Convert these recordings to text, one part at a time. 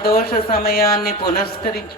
ప్రదోష సమయాన్ని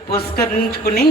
పురస్కరించుకుని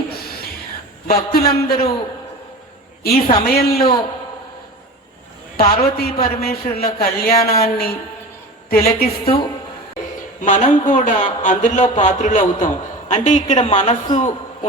భక్తులందరూ ఈ సమయంలో పార్వతీ పరమేశ్వరుల కళ్యాణాన్ని తిలకిస్తూ మనం కూడా అందులో పాత్రులు అవుతాం. అంటే ఇక్కడ మనసు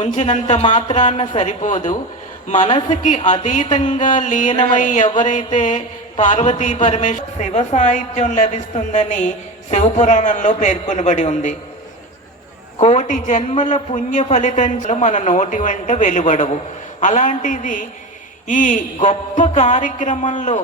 ఉంచినంత మాత్రాన సరిపోదు, మనసుకి అతీతంగా లీనమై ఎవరైతే పార్వతీ పరమేశ్వర శివ సాహిత్యం లభిస్తుందని శివపురాణంలో పేర్కొనబడి ఉంది. కోటి జన్మల పుణ్య ఫలితంలో మన నోటి వెంట వెలువడవు. అలాంటిది ఈ గొప్ప కార్యక్రమంలో,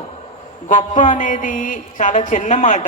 గొప్ప అనేది చాలా చిన్న మాట,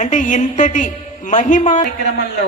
అంటే ఇంతటి మహిమ కార్యక్రమంలో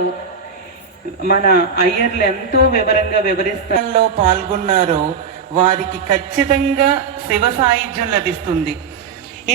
మన అయ్యర్లు ఎంతో వివరంగా వివరిస్తాలో పాల్గొన్నారో వారికి ఖచ్చితంగా శివ సాహిత్యం లభిస్తుంది.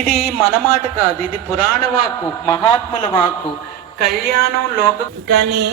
ఇది మన మాట కాదు, ఇది పురాణ వాక్కు, మహాత్ముల వాక్కు. కళ్యాణం లోక కానీ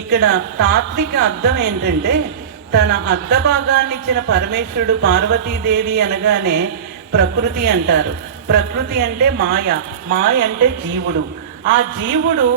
ఇక్కడ తాత్విక అర్థం ఏంటంటే, తన అర్ధ భాగాన్ని ఇచ్చిన పరమేశ్వరుడు పార్వతీదేవి అనగానే ప్రకృతి అంటారు. ప్రకృతి అంటే మాయ, మాయ అంటే జీవుడు. ఆ జీవుడు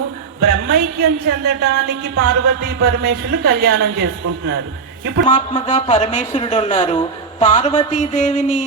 బ్రహ్మైక్యం చెందటానికి పార్వతీ పరమేశ్వరులు కళ్యాణం చేసుకుంటున్నారు. ఇప్పుడు ఆత్మగా పరమేశ్వరుడు ఉన్నారు. పార్వతీదేవిని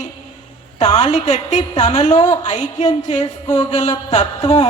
తాళి కట్టి తనలో ఐక్యం చేసుకోగల తత్వం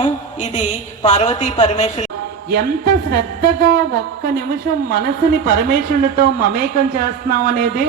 ఇది పార్వతీ పరమేశ్వరుడు. ఎంత శ్రద్ధగా ఒక్క నిమిషం మనసుని పరమేశ్వరునితో మమేకం చేస్తున్నాం అనేది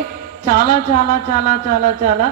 చాలా చాలా చాలా చాలా చాలా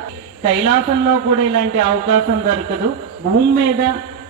కైలాసంలో కూడా ఇలాంటి అవకాశం దొరకదు. భూమి మీద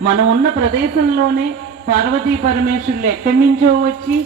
మనం ఉన్న ప్రదేశంలోనే పార్వతీ పరమేశ్వరులు ఎక్కడి నుంచో వచ్చి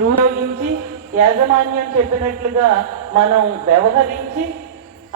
రూపొందించి యాజమాన్యం చెప్పినట్లుగా మనం వ్యవహరించి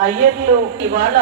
అయ్యర్లు ఇవాళ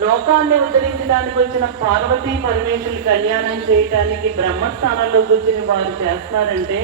లోకాన్ని ఉద్ధరించడానికి వచ్చిన పార్వతీ పరమేశ్వరులు కళ్యాణం చేయటానికి బ్రహ్మస్థానంలో కూర్చుని వారు చేస్తున్నారంటే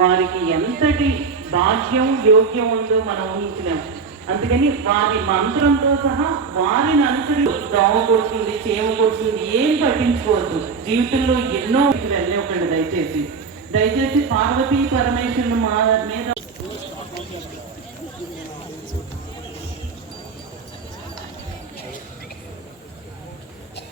వారికి ఎంతటి భాగ్యం యోగ్యం ఉందో మనం ఊహించలేము. అందుకని వారి మంత్రంతో సహా వారిని అనుసరించి దోమ కొడుతుంది, చేమ కొడుతుంది, ఏం పట్టించుకోవద్దు. జీవితంలో ఎన్నో వెళ్ళేవ్వండి. దయచేసి పార్వతీ పరమేశ్వరులు మా మీద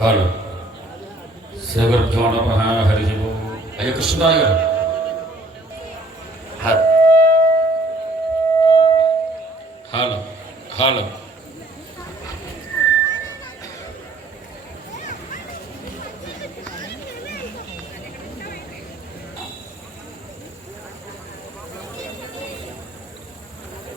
హలో శ్రీ గురుభ్యో నమః. హరి ఓం. అయ్య కృష్ణరావు గారు హలో హలో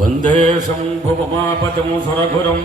వందే శంభుమాపతిం సురగురం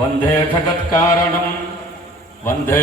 వందే జగత్కారణం వందే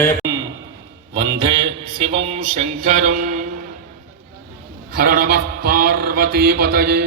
వందే శివం శంకరం. హర నమః పార్వతీపతయే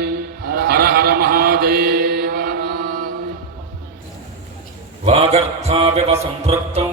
హర హర మహాదేవ. వాగర్థావివ సంపృక్తం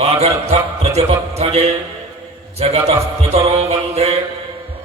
వాగర్థ ప్రతిపత్తయే జగతః పితరో వందే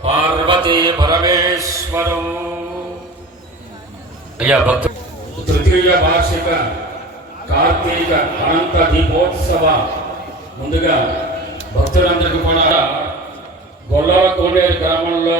పార్వతీ పరమేశ్వరం. అయ్యా భక్తు తృతీయ వార్షిక కార్తీక అనంత దీపోత్సవ ముందుగా భక్తులందరికీ కూడా గొల్లల కోనేరు గ్రామంలో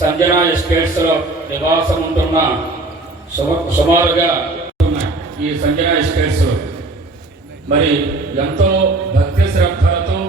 సంజన ఎస్టేట్స్లో నివాసం ఉంటున్న సుమారుగా ఈ సంజన ఎస్టేట్స్ మరి ఎంతో భక్తి శ్రద్ధలతో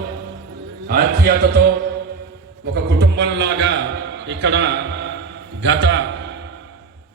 ఆత్మీయతతో ఒక కుటుంబంలాగా ఇక్కడ గత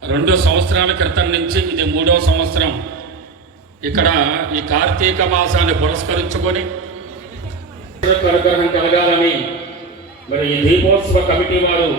2 సంవత్సరాల క్రితం నుంచి ఇది 3వ సంవత్సరం ఇక్కడ ఈ కార్తీక మాసాన్ని పురస్కరించుకొని అనుగ్రహం కలగాలని మరి ఈ దీపోత్సవ కమిటీ వారు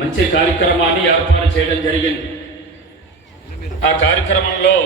మంచి కార్యక్రమాన్ని ఏర్పాటు చేయడం జరిగింది. ఆ కార్యక్రమంలో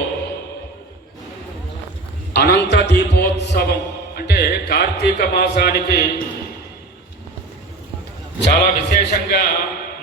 అనంత దీపోత్సవం అంటే కార్తీక మాసానికి చాలా విశేషంగా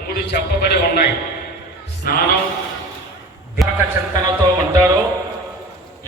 3 చెప్పబడి ఉన్నాయి. స్నానం, గ్రహ చింతనతో ఉంటారో,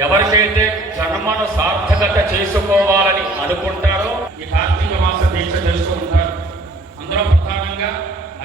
ఎవరికైతే జన్మను సార్థకత చేసుకోవాలని అనుకుంటారో ఈ కార్తీక మాస దీక్ష చేస్తూ ఉంటారు. అందులో ప్రధానంగా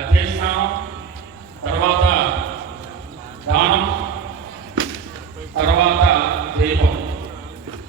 అధిష్టానం, తర్వాత దానం, తర్వాత దీపం.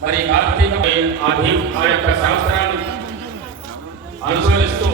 మరి కార్తీక ఆ యొక్క శాస్త్రాన్ని అనుసరిస్తూ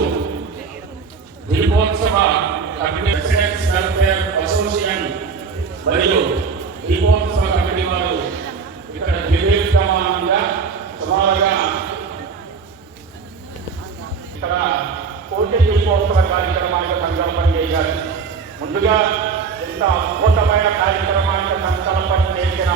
ఇంత అద్భుతమైన కార్యక్రమానికి సంకల్పం చేసిన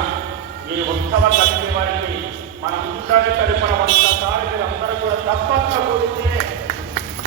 ఈ ఉత్సవ కమిటీ వారికి మన అందరి తరపున ఒక్కసారి అందరూ కూడా తప్పక గురించి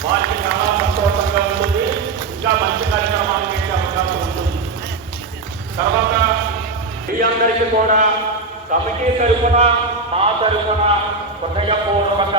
వారికి చాలా సంతోషంగా ఉంటుంది. ఇంకా మంచి కార్యక్రమాలు చేసే అవకాశం ఉంటుంది. తర్వాత మీ అందరికీ కూడా కమిటీ తరపున మా తరపున హృదయపూర్వక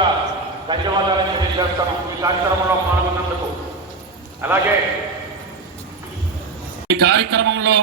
ధన్యవాదాలు తెలియజేస్తాము ఈ కార్యక్రమంలో పాల్గొన్నందుకు. అలాగే ఈ కార్యక్రమంలో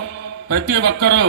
ప్రతి ఒక్కరూ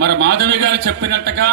మరి మాధవి గారు చెప్పినట్టుగా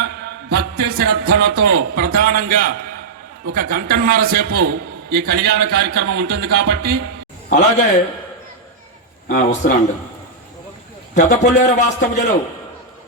భక్తి శ్రద్ధలతో ప్రధానంగా 1 గంటన్నర సేపు ఈ కళ్యాణ కార్యక్రమం ఉంటుంది కాబట్టి అలాగే వస్తున్నాండి పెద్దపుల్లేరు వాస్తవ్యులు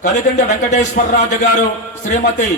కలిదిండి వెంకటేశ్వరరాజు గారు శ్రీమతి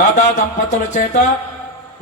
రాధా దంపతుల చేత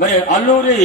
మరి అల్లూరి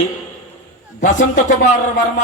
బసంత కుమార్ వర్మ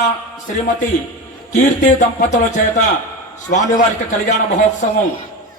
శ్రీమతి కీర్తి దంపతుల చేత స్వామివారికి కళ్యాణ మహోత్సవం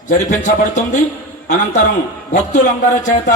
జరిపించబడుతుంది. అనంతరం భక్తులందరి చేత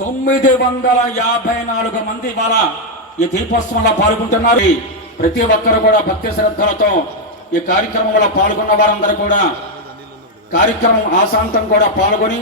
954 మంది ఇవాళ ఈ దీపోత్సవంలో పాల్గొంటున్నారు. ప్రతి ఒక్కరు కూడా భక్తి శ్రద్ధలతో ఈ కార్యక్రమంలో పాల్గొన్న వారందరూ కూడా కార్యక్రమం ఆశాంతం కూడా పాల్గొని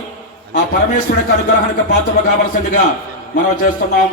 ఆ పరమేశ్వరుడికి అనుగ్రహానికి పాత్రలు కావలసిందిగా మనం చేస్తున్నాం.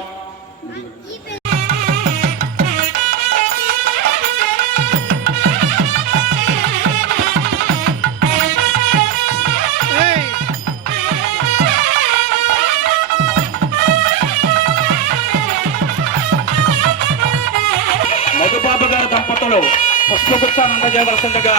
మధుబాబు గారి దంపతులు పుష్పగుచ్చాన్ని అందజేయవలసిందిగా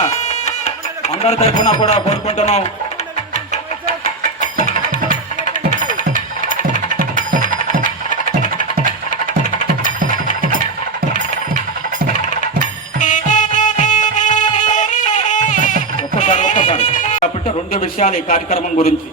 అందరి తరఫున కూడా కోరుకుంటున్నాం. ఒక్కసారి కాబట్టి 2 విషయాలు ఈ కార్యక్రమం గురించి.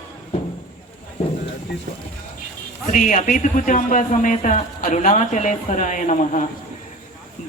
శ్రీ అపీతి కుచాంబ సమేత అరుణాచలేశ్వరాయ నమః.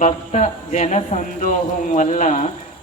భక్త జన సందోహం వల్ల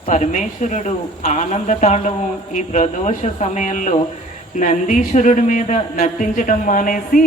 పరమేశ్వరుడు ఆనంద తాండవం ఈ ప్రదోష సమయంలో నందీశ్వరుడి మీద నర్తించటం మానేసి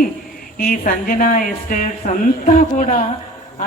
ఈ సంజన ఎస్టేట్స్ అంతా కూడా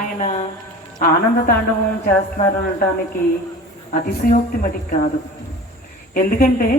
ఆయన ఆనంద తాండవం చేస్తున్నారనటానికి అతిశయోక్తి మటికి కాదు. ఎందుకంటే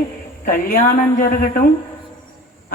కళ్యాణం జరగటం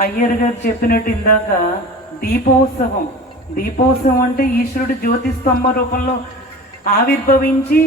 అయ్యర్ గారు చెప్పినట్టు ఇందాక దీపోత్సవం అంటే ఈశ్వరుడు జ్యోతిస్తంభ రూపంలో ఆవిర్భవించి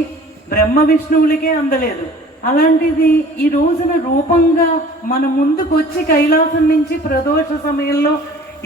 బ్రహ్మ విష్ణువులకే అందలేదు. అలాంటిది ఈ రోజున రూపంగా మన ముందుకు వచ్చి కైలాసం నుంచి ప్రదోష సమయంలో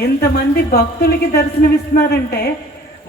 ఎంతమంది భక్తులకి దర్శనమిస్తున్నారంటే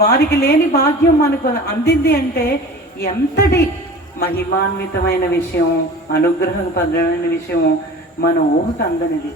వారికి లేని భాగ్యం మనకు అందింది అంటే ఎంతటి మహిమాన్వితమైన విషయం, అనుగ్రహపరమైన విషయం మన ఊహకు అందనిది.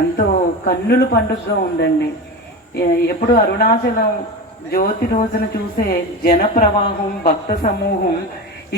ఎంతో కన్నుల పండుగగా ఉందండి. ఎప్పుడు అరుణాచలం జ్యోతి రోజున చూసే జన ప్రవాహం, భక్త సమూహం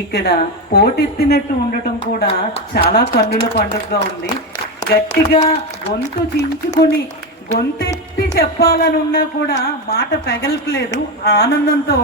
ఇక్కడ పోటెత్తినట్టు ఉండటం కూడా చాలా కన్నుల పండుగగా ఉంది. గట్టిగా గొంతు చించుకొని గొంతెత్తి చెప్పాలని ఉన్నా కూడా మాట పెగలట్లేదు. ఆనందంతో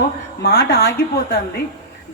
మాట ఆగిపోతుంది.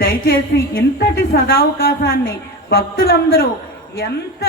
దయచేసి ఇంతటి సదావకాశాన్ని భక్తులందరూ ఎంత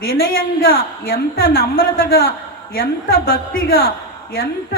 వినయంగా, ఎంత నమ్రతగా, ఎంత భక్తిగా, ఎంత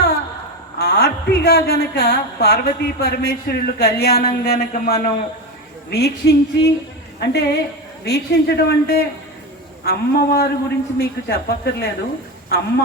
ఆర్తిగా గనక పార్వతీ పరమేశ్వరులు కళ్యాణం గనక మనం వీక్షించడం అంటే అమ్మవారి గురించి మీకు చెప్పక్కర్లేదు. అమ్మ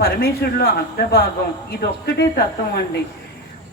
పరమేశ్వరులో అర్ధభాగం. ఇది ఒక్కటే తత్వం అండి.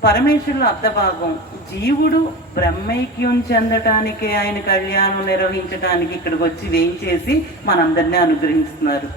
పరమేశ్వరులో అర్ధభాగం. జీవుడు బ్రహ్మైక్యం చెందటానికి, ఆయన కళ్యాణం నిర్వహించడానికి ఇక్కడికి వచ్చి వేయించేసి మనందరినీ అనుగ్రహిస్తున్నారు.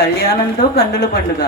కళ్యాణంతో కన్నుల పండుగ.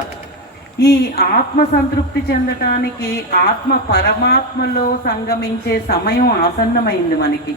ఈ ఆత్మ సంతృప్తి చెందటానికి, ఆత్మ పరమాత్మలో సంగమించే సమయం ఆసన్నమైంది మనకి.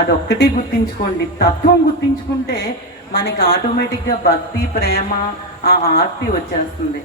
అదొక్కటి గుర్తించుకోండి. తత్వం గుర్తించుకుంటే మనకి ఆటోమేటిక్గా భక్తి, ప్రేమ, ఆ ఆర్తి వచ్చేస్తుంది.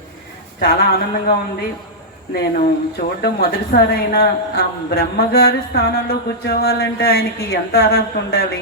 చాలా ఆనందంగా ఉంది. నేను చూడడం మొదటిసారి అయినా ఆ బ్రహ్మగారి స్థానంలో కూర్చోవాలంటే ఆయనకి ఎంత అర్హత ఉండాలి.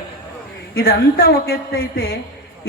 ఇదంతా ఒక ఎత్తు అయితే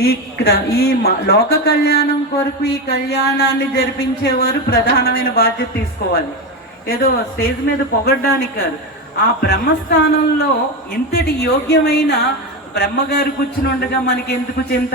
ఈ లోక కళ్యాణం కొరకు ఈ కళ్యాణాన్ని జరిపించేవారు ప్రధానమైన బాధ్యత తీసుకోవాలి. ఏదో స్టేజ్ మీద పొగడ్డానికి కాదు. ఆ బ్రహ్మస్థానంలో ఇంతటి యోగ్యమైన బ్రహ్మగారు కూర్చుని ఉండగా మనకి ఎందుకు చింత?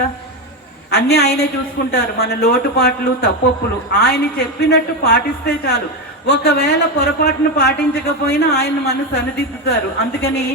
అన్నీ ఆయనే చూసుకుంటారు. మన లోటుపాట్లు, తప్పొప్పులు ఆయన చెప్పినట్టు పాటిస్తే చాలు. ఒకవేళ పొరపాటును పాటించకపోయినా ఆయన మన సన్నిధిస్తారు. అందుకని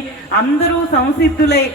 అందరూ సంసిద్ధులై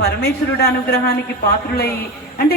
పరమేశ్వరుడు అనుగ్రహానికి పాత్రులయ్యి అంటే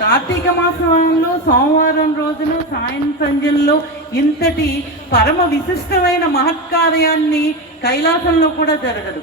కార్తీక మాసంలో సోమవారం రోజున సాయం సంధ్యల్లో ఇంతటి పరమ విశిష్టమైన మహత్కార్యాన్ని కైలాసంలో కూడా జరగదు.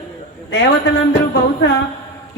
దేవతలందరూ బహుశా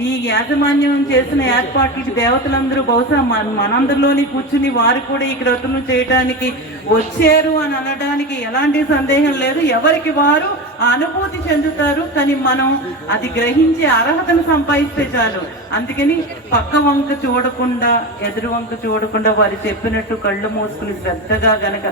ఈ యాజమాన్యం చేసిన ఏర్పాట్లకి దేవతలందరూ బహుశా మనందరిలోని కూర్చుని వారు కూడా ఈ క్రతువును చేయడానికి వచ్చారు అని అనడానికి ఎలాంటి సందేహం లేదు. ఎవరికి వారు ఆ అనుభూతి చెందుతారు. కానీ మనం అది గ్రహించే అర్హతను సంపాదిస్తే చాలు. అందుకని పక్క వంక చూడకుండా ఎదురు వంక చూడకుండా వారు చెప్పినట్టు కళ్ళు మూసుకుని శ్రద్ధగా గనక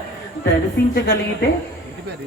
దర్శించగలిగితే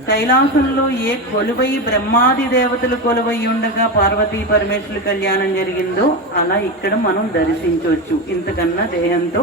కైలాసంలో ఏ కొలువై బ్రహ్మాది దేవతలు కొలువై ఉండగా పార్వతీ పరమేశ్వరుల కళ్యాణం జరిగిందో అలా ఇక్కడ మనం దర్శించవచ్చు. ఇంతకన్నా దేహంతో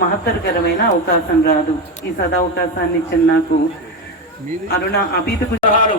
మహత్తరకరమైన అవకాశం రాదు. ఈ సదవకాశాన్ని ఇచ్చిన నాకు అరుణ అపీత విగ్రహాలు,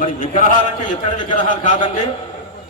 మరి విగ్రహాలంటే ఇతర విగ్రహాలు కాదండి,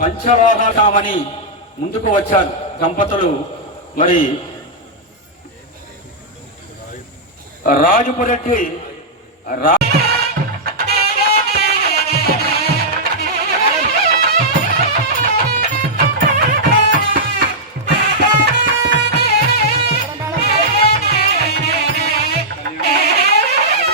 పంచవాహనమని ముందుకు వచ్చారు దంపతులు. మరి రాజుపురెడ్డి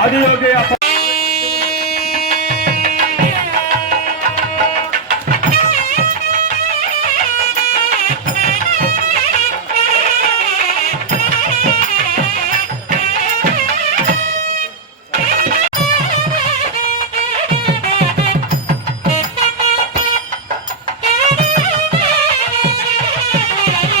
ఆదియోగి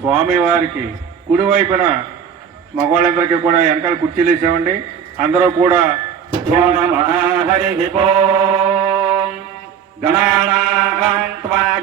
స్వామివారికి కుడివైపున మగవాళ్ళందరికీ కూడా వెనకాల కుర్చీలు వేసామండి. అందరూ కూడా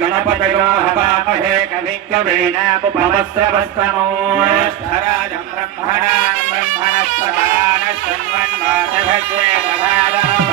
గణపతయో హవామహే కవిం కవీనాముపమస్రవస్తమో జ్యేష్ఠరాజం బ్రహ్మణాం బ్రహ్మణస్పదాన శృణ్వన్మాతభద్రే దధాదనం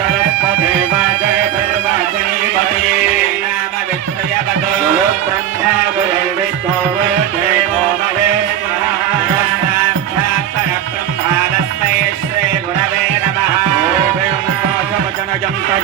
సరస్వతే వాజే సర్వశ్రీపతే నామ విత్రయవతో బ్రహ్మా గురుర్విష్ణు గురుర్దేవో మహేశ్వరః సాక్షాత్ పరబ్రహ్మాస్మై శ్రీ గురవే నమః.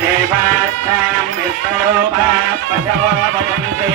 దేవాస్థానం విష్ణురూపా పశవో భవంతి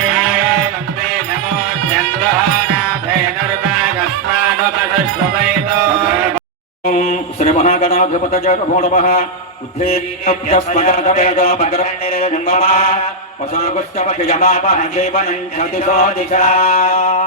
వందే నమో చంద్రహానాథేనుర్వాగస్మానుపదశ్వవైతో. శ్రీ మహాగణాధిపతయ నమో నమః. ఉద్ధేయస్మగణవేదోపగ్రహణిర్జన్మమా వసాగుశ్చవశయమాపహజీవనం చతుసో దిశా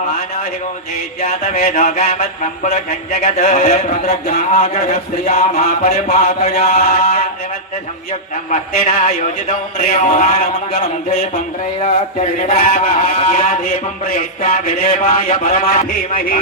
మానోహిగో తేజాతవేదో గామత్వం పురుషం జగత్ ప్రద్రజ్ఞాగయ శ్రియామా పరిపాతయా సంయుక్తం వస్తినా యోజితం ప్రియోహారమంగళం దీపం త్రైలోక్యదీపం ప్రయుక్తామి దేవాయ పరమాధీమహి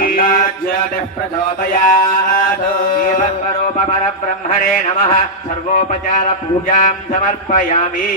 ప్రచోదయాత్. దీపస్వరూప పరబ్రహ్మణే నమః. సర్వోపచార పూజాం సమర్పయామి.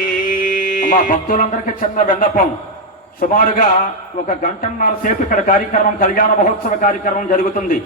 భక్తులందరికీ చిన్న విన్నపం. సుమారుగా 1 గంటన్నర సేపు ఇక్కడ కార్యక్రమం, కళ్యాణ మహోత్సవ కార్యక్రమం జరుగుతుంది.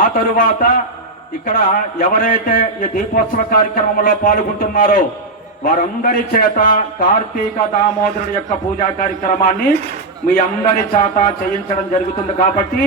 ఆ తరువాత ఇక్కడ ఎవరైతే ఈ దీపోత్సవ కార్యక్రమంలో పాల్గొంటున్నారో వారందరి చేత కార్తీక దామోదరుడి యొక్క పూజా కార్యక్రమాన్ని మీ అందరి చేత చేయించడం జరుగుతుంది. కాబట్టి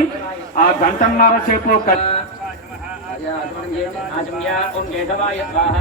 ఆ గంటన్నర సేపు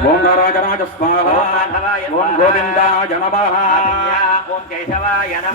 ఓం నారాయణాయ స్వాహ, ఓం గోవిందాయ నమః,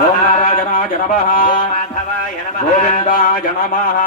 ఓం నారాయణాయ నమః, గోవిందాయ నమః.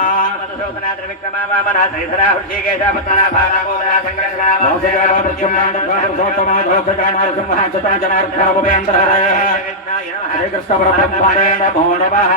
శ్రీకృష్ణ పరబ్రహ్మణే నమో నమః.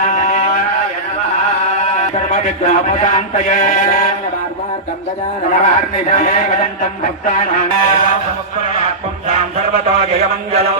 సర్వవిఘ్నోపశాంతయే గజాననం భక్తానాం సర్వతో జయమంగళం.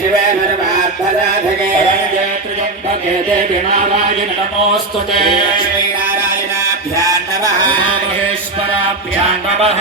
శివే సర్వార్థసాధకే త్ర్యంబకే దేవి నారాయణి నమోస్తుతే. శ్రీనారాయణాభ్యాం నమః. మహేశ్వరాభ్యాం నమః.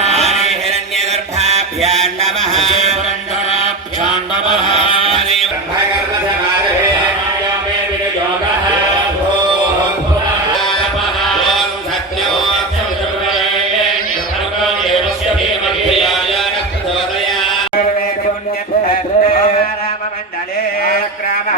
హిరణ్యగర్భాభ్యాం నమః. పురంధరాభ్యాం నమః.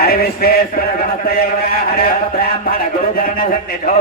హరి విశ్వేశ్వర గుణత్రయోగ హరి బ్రాహ్మణ గురుచరణ సన్నిధో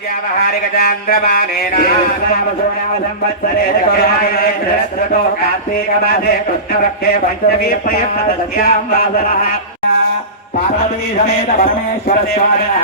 వ్యావహారికచాంద్రమానేన సంవత్సరే కార్తీక మాసే కృష్ణపక్షే పంచమీ ప్రయత్నస్యాం వాసరః పార్వతీ సమేత పరమేశ్వర స్వామినః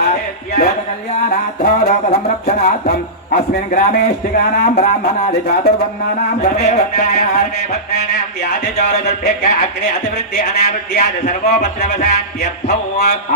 లోక కళ్యాణార్థో లోక సంరక్షణార్థం అస్మిన్ గ్రామే ష్టికానాం బ్రాహ్మణాది చాతుర్వర్ణానాం సర్వే భక్తానాం వ్యాధిచోరదుర్భిక్ష అగ్ని అతివృద్ధి అనావృద్ధ్యాది సర్వోపద్రవశాంత్యర్థం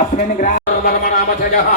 అస్మిన్ గ్రామనామధయః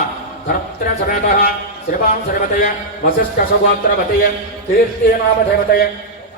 ధర్త్ర సమేతః శ్రీవాం శ్రీమతయ వసిష్ఠసగోత్రవతయ కీర్తినామధేవతయ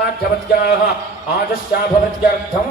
ఆధ్యవత్యాః ఆజస్యాభవత్యర్థం.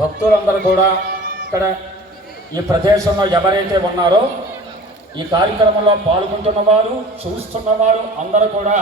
భక్తులందరూ కూడా ఇక్కడ ఈ ప్రదేశంలో ఎవరైతే ఉన్నారో ఈ కార్యక్రమంలో పాల్గొంటున్నవారు చూస్తున్నవారు అందరూ కూడా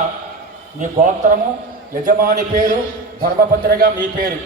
మీ గోత్రము, యజమాని పేరు, ధర్మపత్రిక మీ పేరు,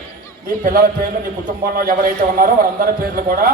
మీ పిల్లల పేర్లు, మీ కుటుంబంలో ఎవరైతే ఉన్నారో వారందరి పేర్లు కూడా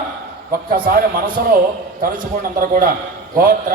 ఒక్కసారి మనసులో తలుచుకోండి. అందరూ కూడా గోత్ర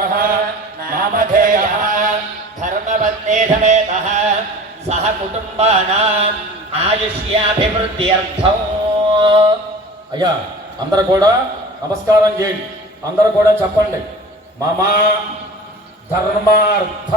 నామధేయః ధర్మపత్నే సమేతః సహ కుటుంబానాం ఆయుష్యాభివృద్ధ్యర్థం. అయ్యా అందరూ కూడా నమస్కారం చేయండి. అందరూ కూడా చెప్పండి. మమ ధర్మార్థ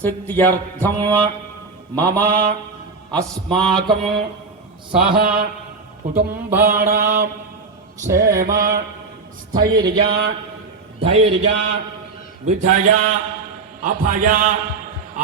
సిద్ధ్యర్థం మమ అస్మాకం సహ కుటుంబానాం క్షేమ స్థైర్య ధైర్య విజయ అభయ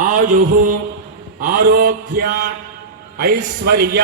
ఆయుః ఆరోగ్య ఐశ్వర్య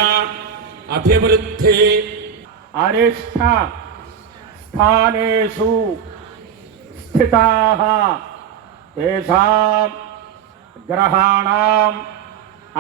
అభివృద్ధి అరిష్ట స్థానేషు స్థితాః తేషాం గ్రహాణాం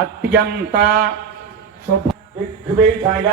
అత్యంత శుభ దిగ్విజయ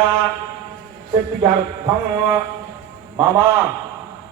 సిద్ధ్యర్థం మమ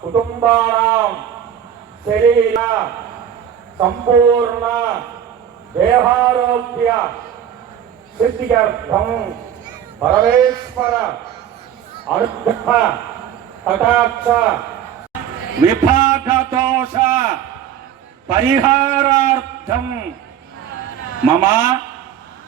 కుటుంబానాం శరీర సంపూర్ణ దేహారోగ్య సిద్ధ్యర్థం పరమేశ్వర అనుగ్రహ కటాక్ష విభాగ దోష పరిహారార్థం మమ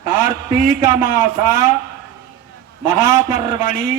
కార్తీక మాస మహాపర్వణి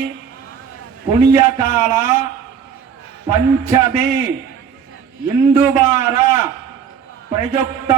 పుణ్యకాల పంచమి ఇందువార ప్రయుక్త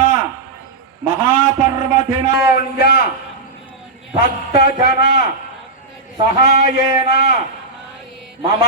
మహాపర్వదినోన్య భక్తజన సహాయేన మమ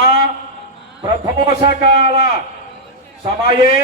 ప్రదోషకాల సమయే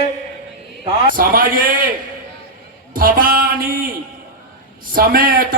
భవానీ సమేత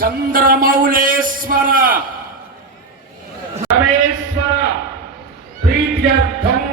చంద్రమౌళేశ్వర పరమేశ్వర ప్రీత్యర్థం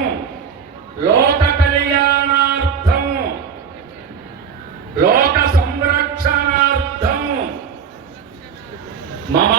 లోక కళ్యాణార్థం లోక సంరక్షణార్థం మమ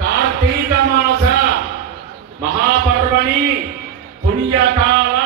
కార్తీక మాస మహాపర్వణి పుణ్యకాల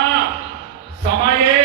సమయే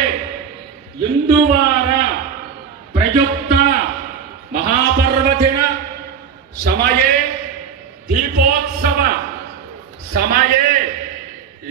ఇందువార ప్రయుక్త మహాపర్వదిన సమయే దీపోత్సవ సమయే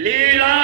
లీలా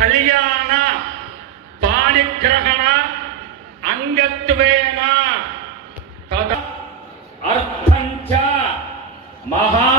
కళ్యాణ పాణిగ్రహణ అంగత్వేన తద అర్థంచ మహా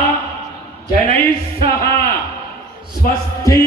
జనైః సహ స్వస్తి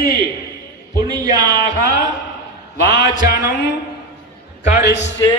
పుణ్యాః వాచనం కరిష్యే.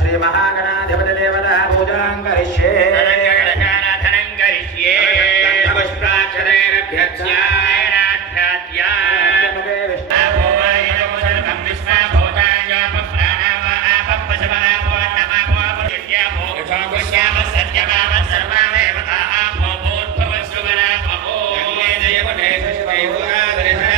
శ్రీ మహాగణాధిపతి దేవతా పూజాం కరిష్యే.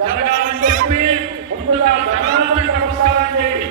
జరగాలని చెప్పి ముందుగా భగవంతుడికి నమస్కారం చేయండి.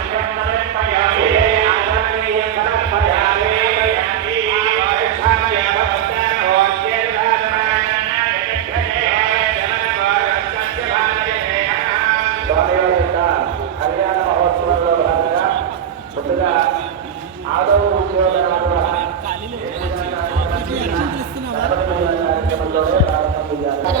అసలు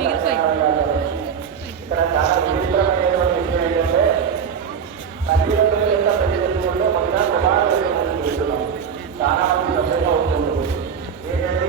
మిగిలిపోయి ఇక్కడ చాలా విచిత్రమైనటువంటి విషయం ఏంటంటే తల్లిదండ్రుల యొక్క తల్లిదండ్రుల్లో మొదట కుమారులు చూస్తున్నాం. చాలా మంది సభ్యంగా ఉంటుంది ఏంటంటే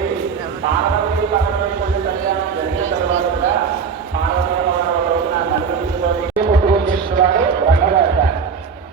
పార్వతీ పరమేశ్వరుడి కళ్యాణం జరిగిన తర్వాత కూడా పార్వతీ రోజున నలుగురితో ముట్టుకొని చేస్తున్నాడు బ్రహ్మగారు.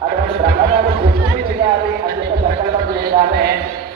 అటువంటి బ్రహ్మగారు సృష్టి చేయాలి అని చెప్పి సంకల్పం చేయగానే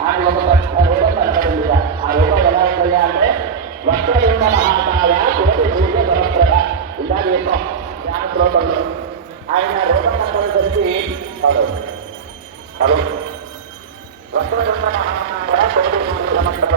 ఆయన ఒక రూపం కనపడింది. ఆ రూపం ఎలా ఉండాలంటే వక్రలింగ మహాకాయ కోటి సూర్య పరప్రభ ఇలా రూపం జ్ఞాన శ్లోకంలో ఆయన రూపం కనపడేసరికి హలో వక్రలింగ మహాకాయ కోటి సూర్య పరప్రభ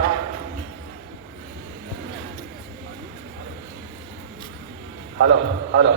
హలో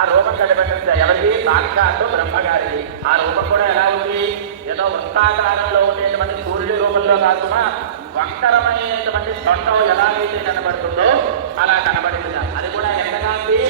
ఆ రూపం కనిపెట్టింది ఎవరికి సాక్షాత్తు బ్రహ్మగారికి. ఆ రూపం కూడా ఎలా ఉంది? ఏదో వృత్తాకారంలో ఉండేటువంటి సూర్యుడి రూపంలో కాకుండా వంకరమైనటువంటి తొండం ఎలాగైతే కనబడుతుందో అలా కనబడింది. అది కూడా ఎంతగా ఉంది?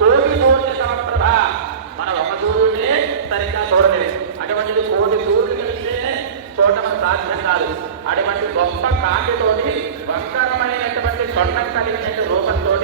కోటి సూర్య సమప్రభ. మనం ఒక సూర్యుడిని సరిగ్గా చూడలేదు, అటువంటిది కోటి సూర్యుడు కలిస్తే చూడటం సాధ్యం కాదు. అటువంటి గొప్ప కాంతితోటి వంకరమైనటువంటి తొండం కలిగిన రూపంతో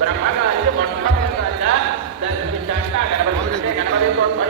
బ్రహ్మగారికి మొట్టమొదటిసారిగా దర్శించాక గణపతి గణపతి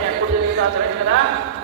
ఎప్పుడు జరిగిందో కదా,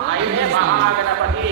ఆయనే మహాగణపతి.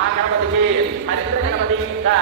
ఆ గణపతికి హరిద్ర గణపతి ఇంకా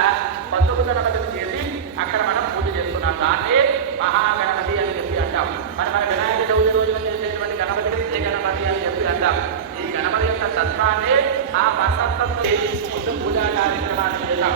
పసుపు గణపతిని చేసి అక్కడ మనం పూజ చేస్తున్నాం. దాన్ని మహాగణపతి అని చెప్పి అంటాం. మన వినాయక చవితి రోజున చేసేటువంటి గణపతికి శ్రీ గణపతి అని చెప్పి అంటాం. ఈ గణపతి యొక్క తత్వాన్ని ఆ వసంతంతో ముందు పూజా కార్యక్రమాన్ని చేద్దాం.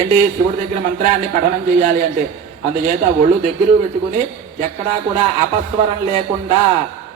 ఏంటి శివుడి దగ్గర మంత్రాన్ని పఠనం చేయాలి అంటే అందుచేత ఒళ్ళు దగ్గర పెట్టుకుని ఎక్కడా కూడా అపస్వరం లేకుండా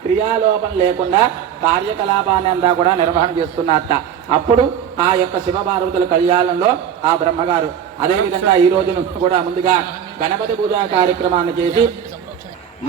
క్రియాలోపం లేకుండా కార్యకలాపాన్ని అంతా కూడా నిర్వహణ చేస్తున్నట్ట. అప్పుడు ఆ యొక్క శివపార్వతుల కళ్యాణంలో ఆ బ్రహ్మగారు అదేవిధంగా ఈ రోజు కూడా ముందుగా గణపతి పూజా కార్యక్రమాన్ని చేసి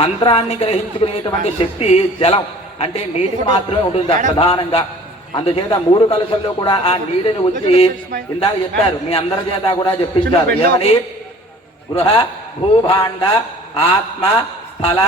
మంత్రాన్ని గ్రహించుకునేటువంటి శక్తి జలం అంటే నీటికి మాత్రమే ఉంటుంది ప్రధానంగా. అందుచేత 3 కలశంలో కూడా ఆ నీటిని ఉంచి ఇందాక చెప్పారు, మీ అందరి చేత కూడా చెప్పించారు. ఏమని? గృహ భూభాండ ఆత్మ స్థల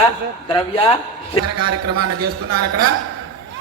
ద్రవ్య కార్యక్రమాన్ని చేస్తున్నారు. అక్కడ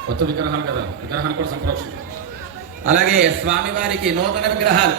కొత్త విగ్రహాలు కదా, విగ్రహాన్ని కూడా సంప్రోక్షణ. అలాగే స్వామివారికి నూతన విగ్రహాలు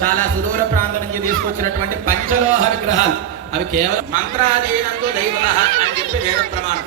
చాలా సుదూర ప్రాంతం నుంచి తీసుకొచ్చినటువంటి పంచలోహ విగ్రహాలు. అవి కేవలం మంత్రాధీనంతో దైవత అని చెప్పి వేద ప్రమాణం.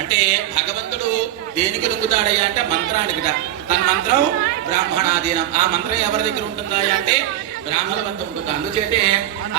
అంటే భగవంతుడు దేనికి లొంగుతాడయ్యా అంటే మంత్రానికిట. తన మంత్రం బ్రాహ్మణాధీనం. ఆ మంత్రం ఎవరి దగ్గర ఉంటుందా అంటే బ్రాహ్మణ వద్ద ఉంటుంది. అందుచేతే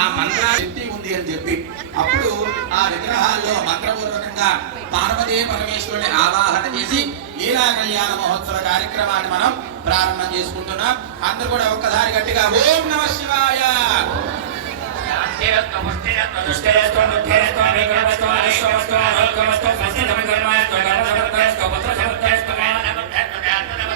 ఆ మంత్రాశక్తి ఉంది అని చెప్పి అప్పుడు ఆ విగ్రహాల్లో మంత్రపూర్వకంగా పార్వతీ పరమేశ్వరుని ఆవాహన చేసి లీలా కళ్యాణ మహోత్సవ కార్యక్రమాన్ని మనం ప్రారంభం చేసుకుంటున్నాం. అందరూ కూడా ఒక్కసారి గట్టిగా ఓం నమః శివాయ.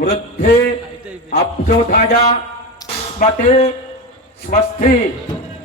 వృద్ధి అభ్యుదయ స్మతే స్వస్తి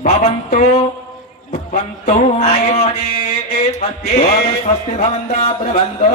భవంతో భవంతో స్వస్తి భవంతో బ్రవంతో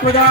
పూజా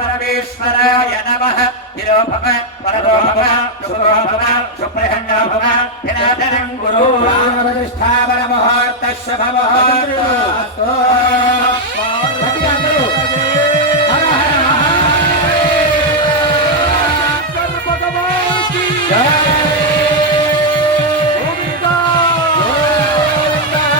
పరమేశ్వరాయ నమః హిరో భవ పరదో భవ శుభో భవ సుప్రహంగ భవ హిరాధనం గురు ప్రాణప్రతిష్ఠాపన ముహూర్త శుభ ముహూర్త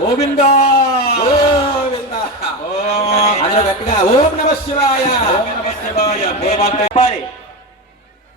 గోవింద గోవింద అందరూ గట్టిగా ఓం నమః శివాయ ఓం నమః శివాయ చెప్పాలి.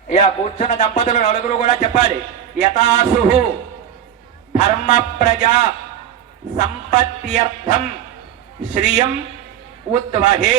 ఇక కూర్చున్న దంపతులు నలుగురు కూడా చెప్పాలి. యథాసు ధర్మ ప్రజా సంపత్త్యర్థం శ్రియం ఉద్వహే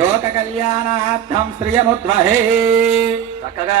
లోక కళ్యాణార్థం శ్రియముద్వహే. చక్కగా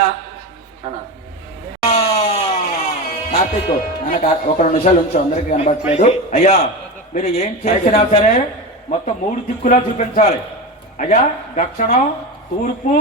కార్తీక్ మనకు ఒక 2 నిమిషాలు ఉంచు, అందరికి కనబడట్లేదు. అయ్యా మీరు ఏం చేసినా సరే మొత్తం 3 దిక్కులా చూపించాలి. అయ్యా దక్షిణం, తూర్పు,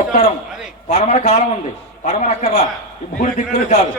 ఉత్తరం, పరమర కాలం ఉంది. పరమర అక్కర్లా, ఈ 3 దిక్కులు చాలు.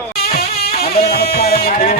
అందరూ నమస్కారం చేయండి.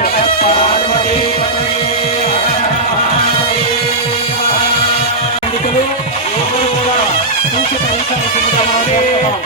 చూసి తరించవలసిందిగా మనం కోరుతున్నాం.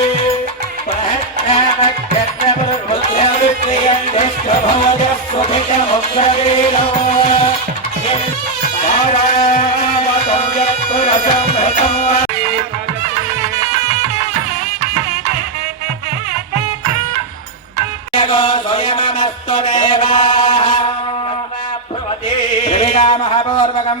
మహపూర్వకం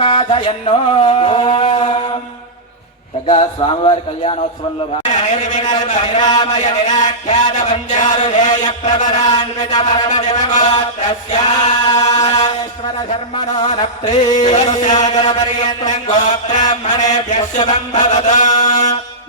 వాచయన్నో చక్కగా స్వామివారి కళ్యాణోత్సవంలో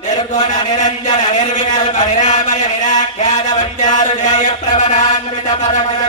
నిర్గుణ నిరంజన నిర్వికల్ప నిరామయ నిరాఖ్యాత వంచారుజయ ప్రవరాన్విత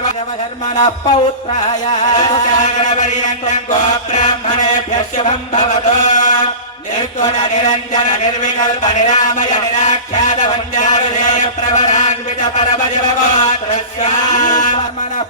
పరమశర్మణ పౌత్రాయ పర్యంతం గోబ్రాహ్మణేభ్యః శుభం భవతు. నిర్గుణ నిరంజన నిర్వికల్ప నిరామయ నిరాఖ్యాత వంచారుజయ ప్రవరాన్విత పరమశివగోత్రస్య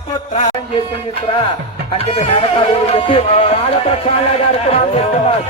పుత్ర అని చెప్పి మేనకాలు చెప్పి పాదప్రక్షాళన కార్యక్రమం చేస్తున్నారు.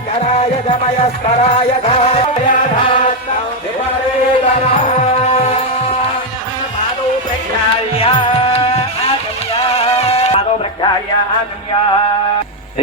శంకరాయ దమయస్కరాయ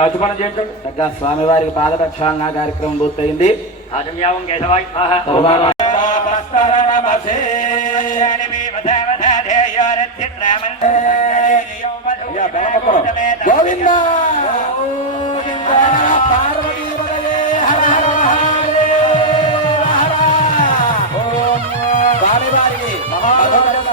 ఆచమనం చేయించండి. చక్కగా స్వామివారికి పాదప్రక్షాళన కార్యక్రమం పూర్తయింది. ఆజమ్యావం కేశవాయ గోవింద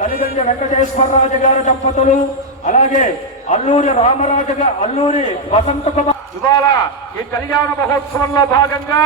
తల్లిదండ్రి వెంకటేశ్వరరాజు గారి దంపతులు, అలాగే అల్లూరి రామరాజు అల్లూరి వసంత కుమార్ ఇవాళ ఈ కళ్యాణ మహోత్సవంలో భాగంగా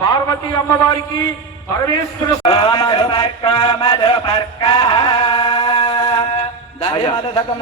పార్వతీ అమ్మవారికి పరమేశ్వర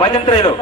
భజంత్రులు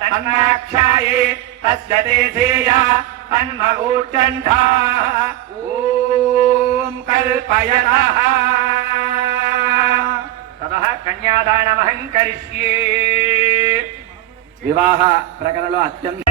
తన్మాక్షాయే తస్య దేశేయా తన్మూర్చంఠా ఓం కల్పయతః తదః కన్యాదానమహం కరిష్యే. వివాహ ప్రకరణలో అత్యంత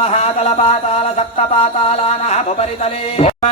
మహాతల పాతాల సప్త పాతాళానపరితలే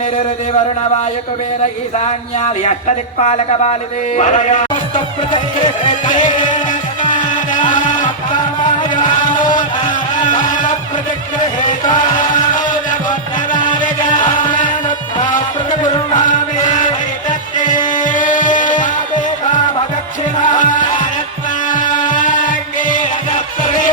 నిరుది వరుణ వాయు కుబేర ఈశాన్యాది అష్టదిక్పాలక బాలిదే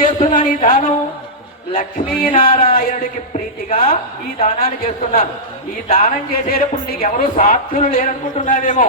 చేస్తున్నాను ఈ దానం లక్ష్మీనారాయణుడికి ప్రీతిగా ఈ దానాన్ని చేస్తున్నాను. ఈ దానం చేసేటప్పుడు నీకు ఎవరు సాక్షులు లేరనుకుంటున్నావేమో.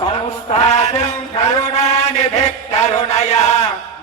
సంస్థాతం కరుణానిధి కరుణయా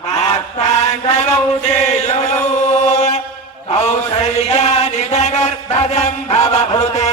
మార్తాండవౌ జేయులు కౌసల్యాని జగర్భదం భవభృతే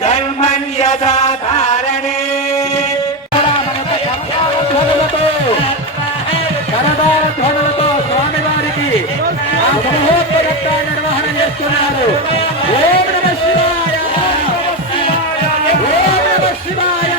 జన్మన్యసాధారణే. కరదారధ్వనులతో స్వామివారికి ఆ మహోత్తర నిర్వహణ చేస్తున్నారు. ఓం నమః శివాయ, ఓం నమః శివాయ,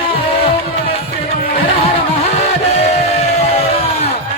హర హర మహాదేవ,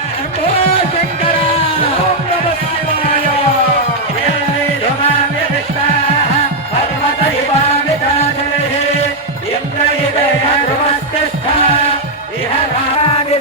శంభో శంకర, ఓం నమః శివాయ.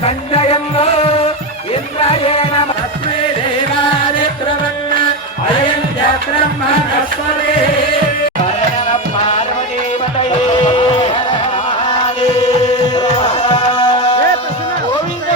సంజయంలో ఇంద్రయేణ తస్మై దేవాయ ప్రవన్న అయం బ్రహ్మణస్వరే పార్వదేవతయే గోవింద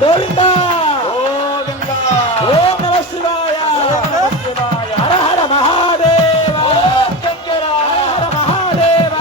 గోవింద గోవింద. ఓం నమః శివాయ, హర హర మహాదేవ, శంకర హర మహాదేవ,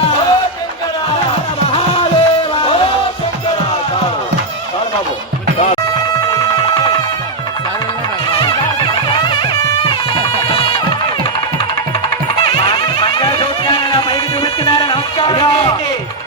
శంకర హర మహాదేవ, శంకర. బాబు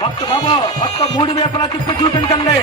భక్త బాబు భక్త మూడు వైపులా తిప్పి చూపించండి.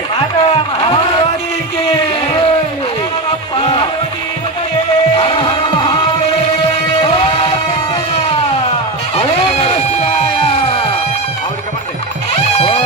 ఓం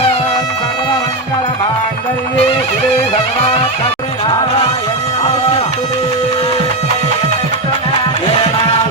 సర్వమంగళ మాంగళ్యే శివే సర్వార్థ నారాయణే నమోస్తుతే.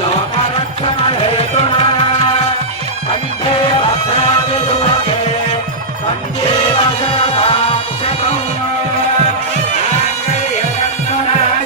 లోకరక్షణ హేతునా కంఠే భద్రాది సుభగే కంఠే వశదాం శతం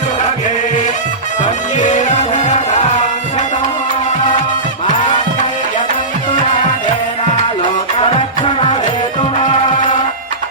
సుభగే కంఠే వశదాం శతం మాంగళ్యదంతునాదేన లోకరక్షణ హేతునా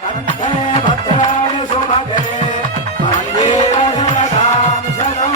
కంఠే భద్రాది సుభగే కంఠే వశదాం శతం.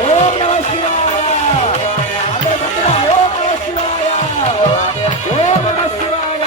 ఓం నమః శివాయ, ఓం నమః శివాయ, ఓం నమః శివాయ.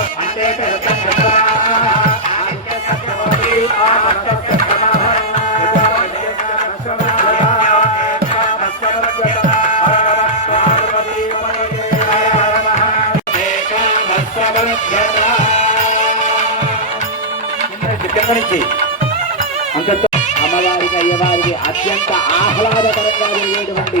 అమ్మవారికి అయ్యవారికి అత్యంత ఆహ్లాదకరంగా జరిగేటువంటి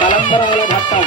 తలంబరాల ఘట్టం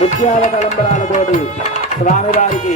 ముత్యాల తలంబరాలతోటి స్వామివారికి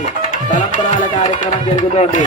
తలంబరాల కార్యక్రమం జరుగుతోంది.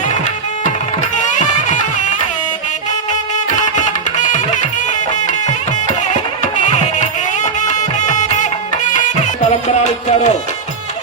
తలంబరాలు ఇచ్చారు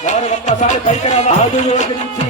వారు ఒక్కసారి పైకి ఆది రోజు నుంచి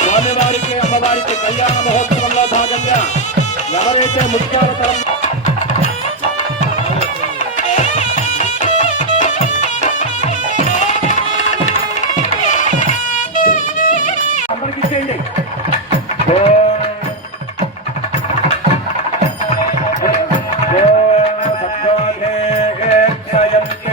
స్వామివారికి అమ్మవారికి కళ్యాణ మహోత్సవంలో భాగంగా ఎవరైతే ముత్యాల తలం అందరికి ఇచ్చేయండి.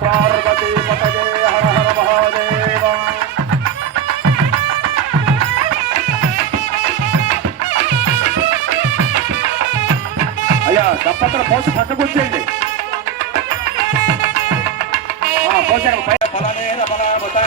పార్వతీ పతగే హర హర మహాదేవ. అయ్యా దప్పత్ర పోసి పక్కకొచ్చేయండి. పోసాను పై ఫలనేర ఫలామత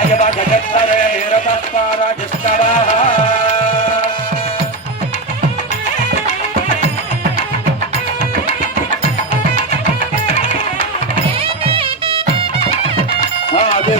అయ్యవ జగత్తరే నిరతస్పారాజిష్టవాహ. అదే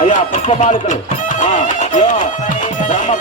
అయ్యా పుష్పమాలికలు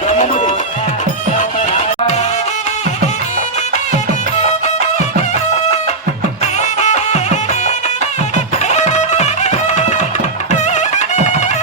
బ్రహ్మముడి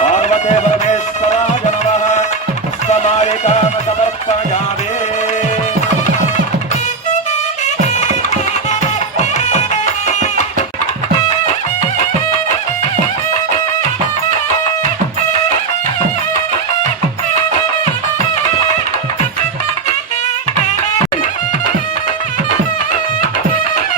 పార్వతే పరమేశ్వరాయ నమః. పుష్పమాలికాం సమర్పయామి.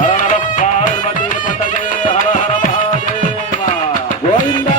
హర నమః పార్వతీ పతగే హర హర మహాదేవ. గోవిందా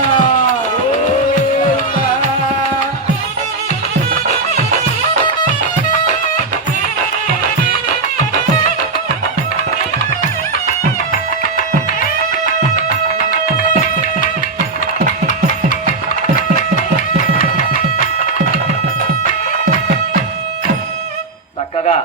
చక్కగా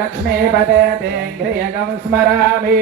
లక్ష్మీపదే తేంగ్రియగం స్మరామి.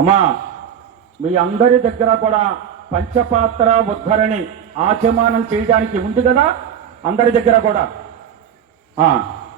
అమ్మా మీ అందరి దగ్గర కూడా పంచపాత్ర ఉద్ధరణి ఆచమానం చేయడానికి ఉంది కదా అందరి దగ్గర కూడా.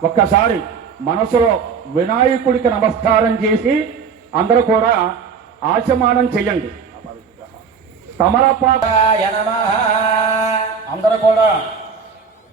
ఒక్కసారి మనసులో వినాయకుడికి నమస్కారం చేసి అందరూ కూడా ఆచమానం చెయ్యండి. తమలపాకాయ నమః. అందరూ కూడా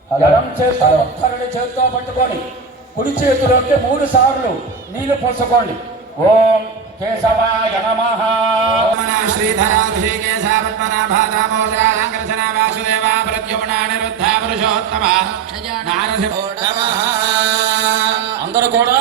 ఎడం చేత్తో ఉద్ధరణి చేత్తో పట్టుకొని కుడి చేతిలోకి 3 సార్లు నీళ్లు పోసుకోండి. ఓం కేశవాయ నమః. శ్రీధరా ఋషికేశ పద్మనాభ దామోదర సంకర్షణ వాసుదేవ ప్రద్యుమ్న అనిరుద్ధ పురుషోత్తమ నారసింహో నమః. అందరూ కూడా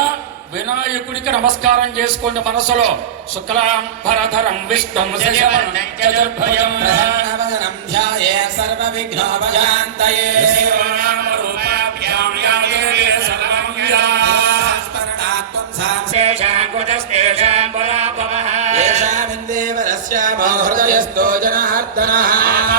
వినాయకుడికి నమస్కారం చేసుకోండి మనసులో. శుక్లాం భరధరం విష్ణుం శశివర్ణం చతుర్భుజం ప్రసన్నవదనం ధ్యాయేత్ సర్వవిఘ్నోపశాంతయే. శివనామ రూపాభ్యాం యా దేవీ సర్వం వ్యాస్మరణాత్వం సాంశేషాంకుతస్తేషాం బలాభవః. ఏషామిందేవరస్యామో హృదయస్థో జనార్దనః.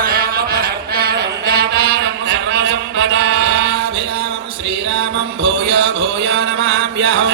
నామపహర్తారం దాతారం సర్వసంపదాభిరామం శ్రీరామం భూయో భూయో నమామ్యహం.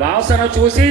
వాసన చూసి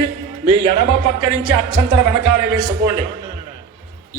మీ ఎడమ పక్క నుంచి అక్షంతల వెనకాల వేసుకోండి.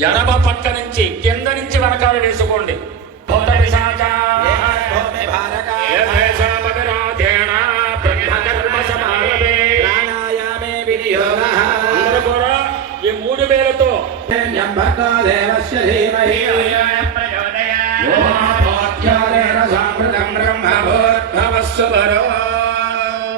ఎడమ పక్క నుంచి కింద నుంచి వెనకాల వేసుకోండి. అందరూ కూడా ఈ 3 వేలతో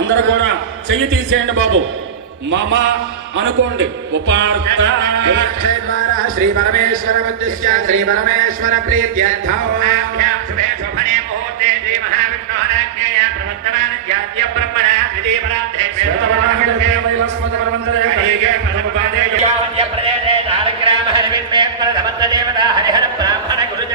అందరూ కూడా చెయ్యి తీసేయండి బాబు. మమ అనుకోండి. ఉపార్త శ్రీ పరమేశ్వర ఉద్దేశ్య శ్రీ పరమేశ్వర ప్రీత్యర్థం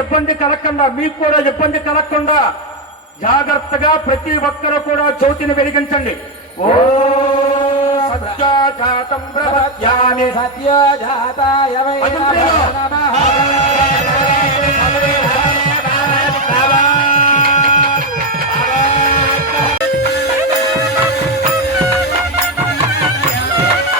ఇబ్బంది కలగకుండా, మీకు కూడా ఇబ్బంది కలగకుండా జాగ్రత్తగా ప్రతి ఒక్కరు కూడా జ్యోతిని వెలిగించండి. ఓ సత్యజాతం ప్రపద్యామి సత్యజాతాయ వై నమః.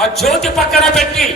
ఆ జ్యోతి పక్కన పెట్టి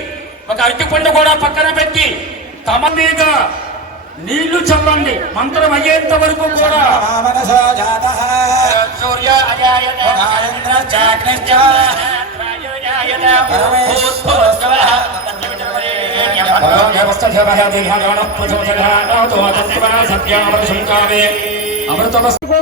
ఒక అరటిపండు కూడా పక్కన పెట్టి తమ మీద నీళ్లు చల్లండి. మంత్రం అయ్యేంత వరకు కూడా సూర్య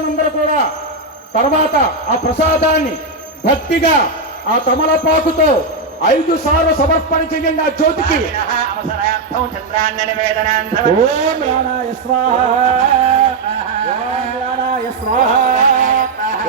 అందరూ కూడా తర్వాత ఆ ప్రసాదాన్ని భక్తిగా ఆ తమలపాకుతో 5 సార్లు సమర్పణ చేయండి ఆ జ్యోతికి. ఓం ప్రాణాయ స్వాహ, ఓం ప్రాణాయ స్వాహ,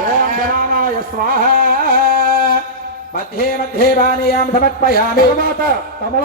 ఓం ప్రాణాయ స్వాహ. మధ్యే మధ్యే పానీయం సమర్పయామి. తర్వాత తమల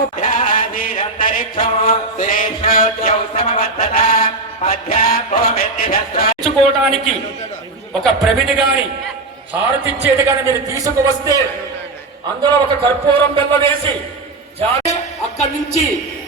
తెచ్చుకోవడానికి ఒక ప్రమిది గాని హారతిచ్చేది కానీ మీరు తీసుకువస్తే అందులో ఒక కర్పూరం బెల్ల వేసి అక్కడి నుంచి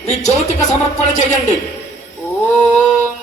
మీ జ్యోతిక సమర్పణ చేయండి. ఓం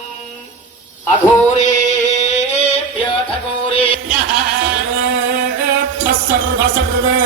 అఘోరే సర్వ సర్వే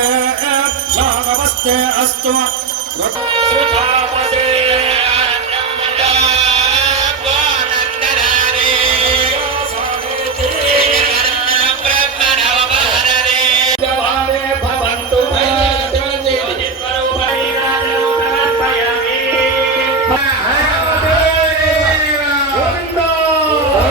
అస్తు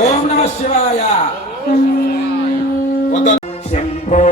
ఓం నమః శివాయ. శంభో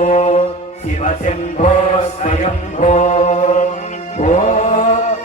శివ శంభో స్వయంభో ఓ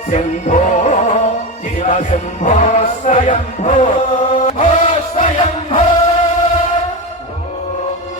శంభో శివ శంభో స్వయంభో ఓ స్వయంభో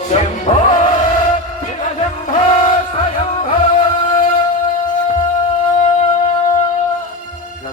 శంభో శివ శంభో స్వయంభో.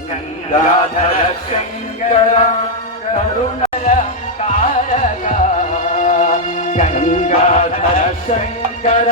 గంగాధర శంకర కరుణ గంగాధర శంకర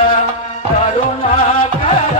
కరుణాకర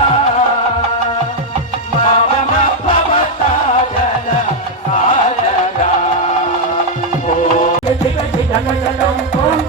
మమ భవతాజన సారగా ఓ జగ జగ జగం ఓం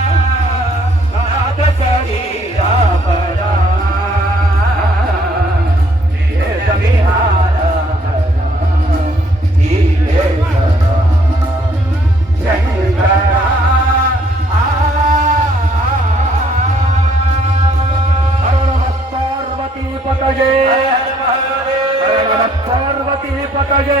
పార్వతీ పతయే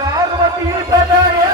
పార్వతీ పతయే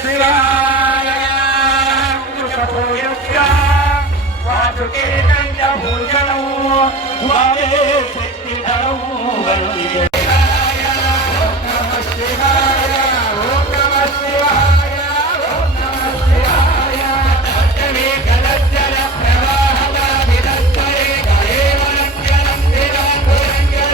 శివాయ వృషభోయస్య వాసుకేనంద భూషణం వారే శక్తిధరం వందే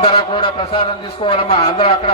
అందరూ కూడా ప్రసాదం తీసుకోవాలమ్మా. అందరూ అక్కడ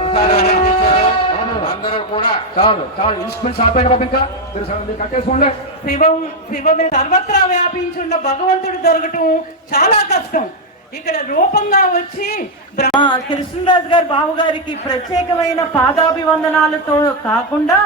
ప్రసాదం చేశారు. అందరూ కూడా చాలు చాలు ఇన్స్ట్రుమెంట్స్ ఆపేయండి బాబు, ఇంకా మీరు కట్టేసుకోండి. శివమే సర్వత్రా వ్యాపించున్న భగవంతుడు దొరకటం చాలా కష్టం. ఇక్కడ రూపంగా వచ్చి కృష్ణరాజు గారి బావగారికి ప్రత్యేకమైన పాదాభివందనాలతో కాకుండా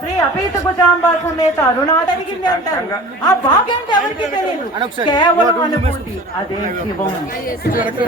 శ్రీ అపీత కుజాంబ సమేత అరుణా జరిగింది అంటారు. ఆ భాగ్యం ఎవరికి తెలియదు, కేవలం అనుభూతి. అదే శివం,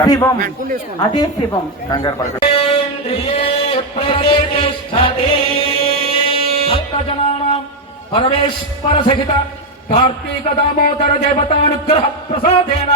శివం అదే శివం. భక్తజనానాం పరమేశ్వర సహిత కార్తీక దామోదర దేవతానుగ్రహ ప్రసాదేన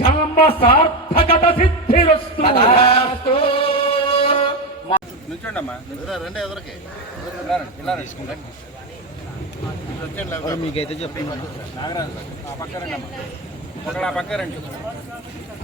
జన్మ సార్థకత సిద్ధిరస్తు. మీకైతే చెప్తున్నాను పక్కరండి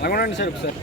అలాగండి సార్. ఒకసారి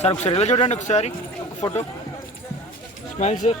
సార్ ఒకసారి ఇలా చూడండి, ఒకసారి ఒక ఫోటో స్మైల్ సార్.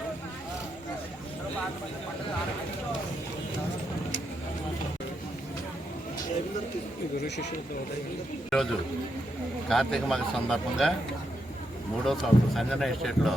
ఈరోజు కార్తీక మాస సందర్భంగా 3వ సంవత్సరం సంజన ఎస్టేట్లో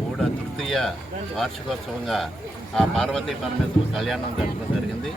3వ తృతీయ వార్షికోత్సవంగా ఆ పార్వతీ పరమేశ్వర కళ్యాణం జరపడం జరిగింది.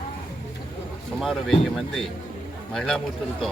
సుమారు 1000 మంది మహిళామూర్తులతో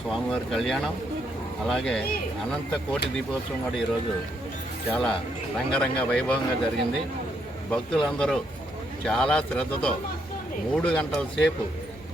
స్వామివారి కళ్యాణం, అలాగే అనంత కోటి దీపోత్సవం కూడా ఈరోజు చాలా రంగరంగ వైభవంగా జరిగింది. భక్తులందరూ చాలా శ్రద్ధతో 3 గంటల సేపు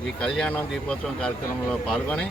ఈ కళ్యాణం దీపోత్సవం కార్యక్రమంలో పాల్గొని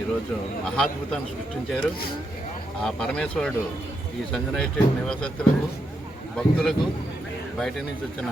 ఈరోజు మహాద్భుతాన్ని సృష్టించారు. ఆ పరమేశ్వరుడు ఈ సంజన ఎస్టేట్ నివాసస్తులకు, భక్తులకు, బయట నుంచి వచ్చిన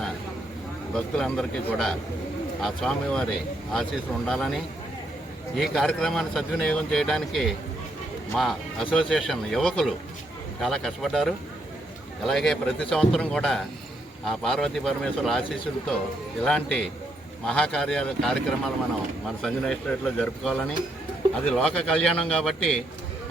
భక్తులందరికీ కూడా ఆ స్వామివారి ఆశీస్సులు ఉండాలని, ఈ కార్యక్రమాన్ని సద్వినియోగం చేయడానికి మా అసోసియేషన్ యువకులు చాలా కష్టపడ్డారు. అలాగే ప్రతి సంవత్సరం కూడా ఆ పార్వతీ పరమేశ్వర ఆశీస్సులతో ఇలాంటి కార్యక్రమాలు మన సంజన ఎస్టేట్లో జరుపుకోవాలని, అది లోక కళ్యాణం కాబట్టి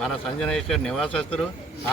మన సంజన ఎస్టేట్ నివాసస్తులు ఆ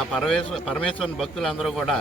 పరమేశ్వరుని భక్తులందరూ కూడా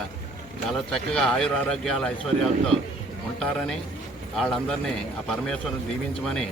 చాలా చక్కగా ఆయురారోగ్యాల ఐశ్వర్యాలతో ఉంటారని, వాళ్ళందరినీ ఆ పరమేశ్వరుని దీవించమని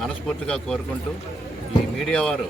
మనస్ఫూర్తిగా కోరుకుంటూ, ఈ మీడియా వారు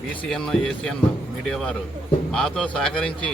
బీసీఎన్, ఏసీఎన్ మీడియా వారు మాతో సహకరించి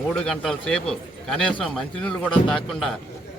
3 గంటల సేపు కనీసం మంచినీళ్ళు కూడా తాగకుండా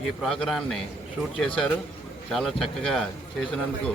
ఈ ప్రోగ్రాన్ని షూట్ చేశారు. చాలా చక్కగా చేసినందుకు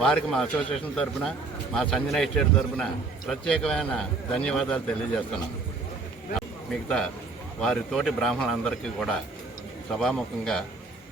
వారికి మా అసోసియేషన్ తరఫున, మా సంజన ఎస్టేట్ తరఫున ప్రత్యేకమైన ధన్యవాదాలు తెలియజేస్తున్నాం. మిగతా వారి తోటి బ్రాహ్మణులందరికీ కూడా సభాముఖంగా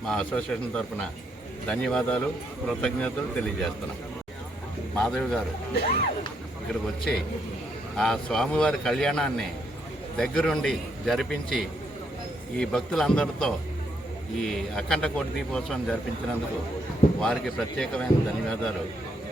మా అసోసియేషన్ తరఫున ధన్యవాదాలు, కృతజ్ఞతలు తెలియజేస్తున్నాం. మాధవి గారు ఇక్కడికి వచ్చి ఆ స్వామివారి కళ్యాణాన్ని దగ్గరుండి జరిపించి ఈ భక్తులందరితో ఈ అఖండ కోటి దీపోత్సవం జరిపించినందుకు వారికి ప్రత్యేకమైన ధన్యవాదాలు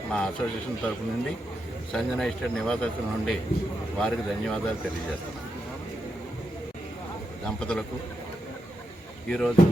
మా అసోసియేషన్ తరఫు నుండి, సంజన ఎస్టేట్ నివాసస్తుల నుండి వారికి ధన్యవాదాలు తెలియజేస్తున్నాం. దంపతులకు ఈరోజు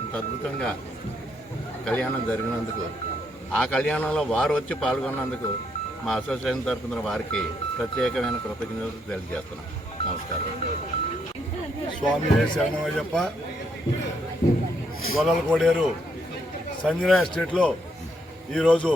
ఇంత అద్భుతంగా కళ్యాణం జరిగినందుకు, ఆ కళ్యాణంలో వారు వచ్చి పాల్గొన్నందుకు మా అసోసియేషన్ తరఫున వారికి ప్రత్యేకమైన కృతజ్ఞతలు తెలియజేస్తున్నాం. నమస్కారం. స్వామి శరణమయ్యప్ప. గొల్లల కోడేరు సంజన ఎస్టేట్లో ఈరోజు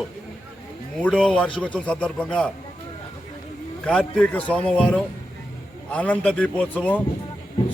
3వ వార్షికోత్సవం సందర్భంగా కార్తీక సోమవారం అనంత దీపోత్సవం,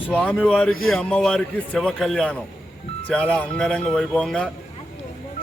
స్వామివారికి అమ్మవారికి శివ కళ్యాణం చాలా అంగరంగ వైభవంగా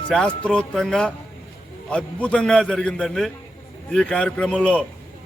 శాస్త్రోక్తంగా అద్భుతంగా జరిగిందండి. ఈ కార్యక్రమంలో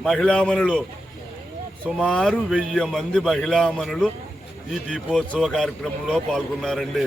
మహిళామణులు సుమారు 1000 మంది మహిళామణులు ఈ దీపోత్సవ కార్యక్రమంలో పాల్గొన్నారండి.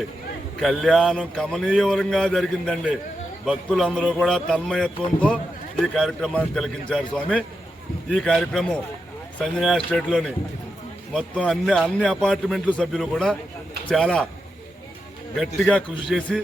కళ్యాణం కమనీయవరంగా జరిగిందండి. భక్తులందరూ కూడా తన్మయత్వంతో ఈ కార్యక్రమాన్ని తిలకించారు. స్వామి, ఈ కార్యక్రమం సంజన ఎస్టేట్లోని మొత్తం అన్ని అపార్ట్మెంట్ల సభ్యులు కూడా చాలా గట్టిగా కృషి చేసి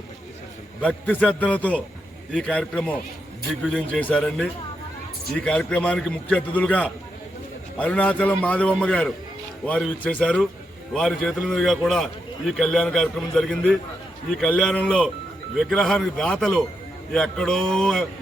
భక్తి శ్రద్ధలతో ఈ కార్యక్రమం దిగ్విజయం చేశారండి. ఈ కార్యక్రమానికి ముఖ్య అతిథులుగా అరుణాచలం మాధవమ్మ గారు వారు ఇచ్చేశారు. వారి చేతుల మీదుగా కూడా ఈ కళ్యాణ కార్యక్రమం జరిగింది. ఈ కళ్యాణంలో విగ్రహానికి దాతలు ఎక్కడో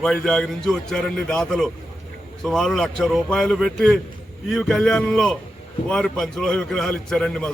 వైజాగ్ నుంచి వచ్చారండి. దాతలు సుమారు 1,00,000 రూపాయలు పెట్టి ఈ కళ్యాణంలో వారు పంచలోహ విగ్రహాలు ఇచ్చారండి. మా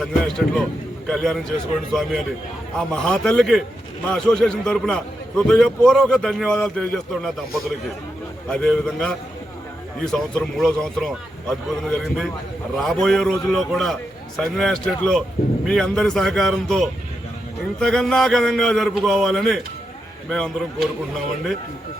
సంజన ఎస్టేట్లో కళ్యాణం చేసుకోండి స్వామి అని. ఆ మహాతల్లికి మా అసోసియేషన్ తరఫున హృదయపూర్వక ధన్యవాదాలు తెలియజేస్తున్నా దంపతులకి. అదేవిధంగా ఈ సంవత్సరం 3వ సంవత్సరం అద్భుతంగా జరిగింది. రాబోయే రోజుల్లో కూడా సంజన ఎస్టేట్లో మీ అందరి సహకారంతో ఇంతకన్నా ఘనంగా జరుపుకోవాలని మేమందరం కోరుకుంటున్నామండి.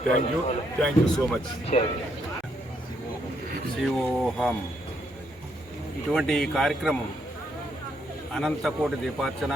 Thank you so much. శివోహం ఇటువంటి ఈ కార్యక్రమం అనంతకోటి దీపార్చన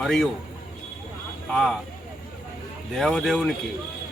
మరియు ఆ దేవదేవునికి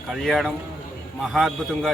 కళ్యాణం మహాద్భుతంగా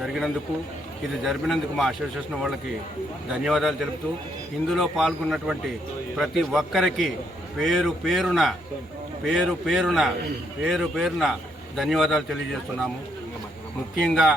జరిగినందుకు జరిపినందుకు మా అసోసియేషన్ వాళ్ళకి ధన్యవాదాలు తెలుపుతూ ఇందులో పాల్గొన్నటువంటి ప్రతి ఒక్కరికి పేరు పేరున ధన్యవాదాలు తెలియజేస్తున్నాము. ముఖ్యంగా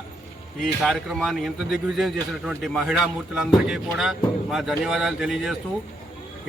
ఈ కార్యక్రమాన్ని ఇంత దిగ్విజయం చేసినటువంటి మహిళామూర్తులందరికీ కూడా మా ధన్యవాదాలు తెలియజేస్తూ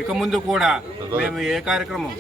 ఇక ముందు కూడా మేము ఏ కార్యక్రమం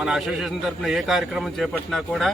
మన అసోసియేషన్ తరఫున ఏ కార్యక్రమం చేపట్టినా కూడా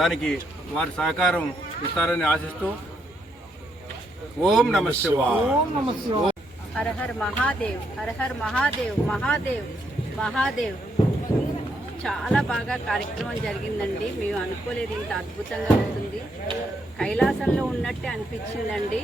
దానికి వారి సహకారం ఇస్తారని ఆశిస్తూ ఓం నమః శివాయ. హర హర్ మహాదేవ్, హర హర్ మహాదేవ్, మహాదేవ్ మహాదేవ్. చాలా బాగా కార్యక్రమం జరిగిందండి. మేము అనుకోలేదు ఇంత అద్భుతంగా ఉంటుంది. కైలాసంలో ఉన్నట్టే అనిపించిందండి.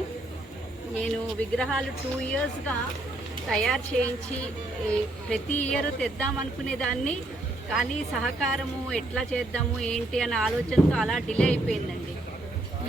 నేను విగ్రహాలు 2 ఇయర్స్గా తయారు చేయించి ప్రతి ఇయర్ తెద్దామనుకునేదాన్ని, కానీ సహకారము ఎట్లా చేద్దాము ఏంటి అనే ఆలోచనతో అలా డిలే అయిపోయిందండి.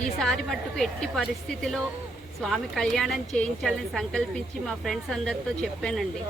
ఈసారి మట్టుకు ఎట్టి పరిస్థితిలో స్వామి కళ్యాణం చేయించాలని సంకల్పించి మా ఫ్రెండ్స్ అందరితో చెప్పానండి.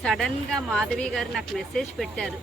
సడన్గా మాధవి గారు నాకు మెసేజ్ పెట్టారు,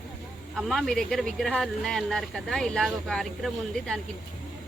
అమ్మ మీ దగ్గర విగ్రహాలు ఉన్నాయన్నారు కదా, ఇలాగ ఒక కార్యక్రమం ఉంది దానికి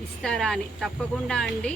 ఇస్తారా అని. తప్పకుండా అండి,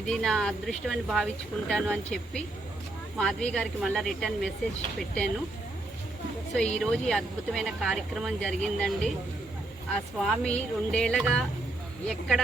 ఇది నా అదృష్టం అని భావించుకుంటాను అని చెప్పి మాధవి గారికి మళ్ళీ రిటర్న్ మెసేజ్ పెట్టాను. సో ఈరోజు ఈ అద్భుతమైన కార్యక్రమం జరిగిందండి. ఆ స్వామి 2 ఏళ్ళగా ఎక్కడ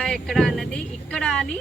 అన్నది ఇక్కడ అని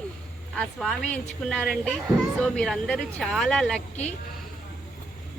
ఆ స్వామి ఎంచుకున్నారండి. సో మీరందరూ చాలా లక్కీ.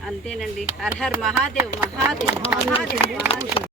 అంతేనండి. Her her Mahadev, Mahadev, Mahadev, Mahadev.